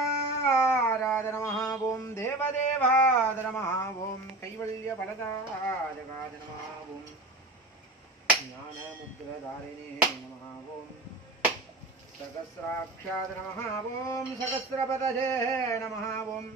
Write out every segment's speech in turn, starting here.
स्कंदावताराय नमः ओम देवदेवाय नमः ओम कैवल्यफलदायकाय नमः ओम ज्ञानमुद्रधारिणे नमः ओम सहस्राक्षाय नमः ओम सहस्रपदये नमः ओम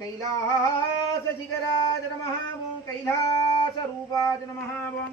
कैलासशिखराय नमः ओम कैलासरूपाय नमः ओम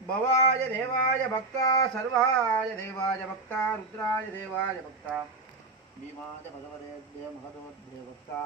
भवाय देवाय भक्ता सर्वाय देवाय भक्ता रुद्राय देवाय भक्ता भीमाय भगवते महदवद्भ्य भक्ता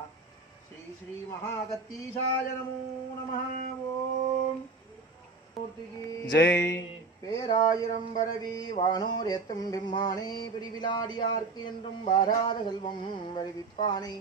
श्री श्री महागतीशाय नमो नमः ओम मूर्ति की जय பேராயிரம் பரவி வானோர் எத்தும் பிம்மானே பிரிவிலாடியார்க்கு என்றும் வாராத செல்வம் வருவிப்பானே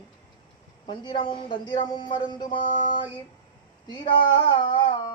மந்திரமும் தந்திரமும் மருந்துமாகி தீரா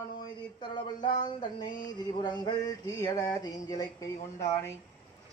நோய் தீர்த்தரளவல்லால் தன்னை திரிபுரங்கள் தீயட தீஞ்சிலை கை கொண்டானே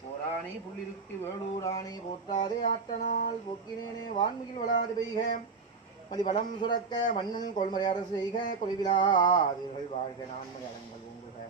போரானே புள்ளிருக்கு வேளூரானே போற்றாதே ஆற்றனால் போக்கினேனே வான்மிகில் வளாது பெய்க மதிவளம் சுரக்க மன்னன் கொள்முறை அரசு செய்க குறைவிலாதீர்கள் வாழ்க நான்கு அறங்கள் ஓங்குக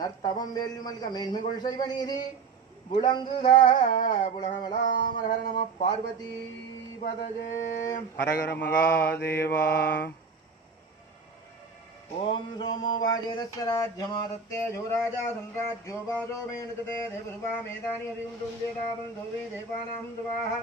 நர்த்தவம் வேள்வி மல்க மேன்மைகள் செய்வ நீதி புலங்குக புலகமலாம் ஹர நம பார்வதி பதஜே ஹரஹர மகாதேவா ओम सोमो वाजेरस्वराज्यमादत्ते जोराजा सम्राज्यो वाजो मेनुते देवरुवा मेदानि हरिं तुंजेदावं धोवे देवानां दुवाः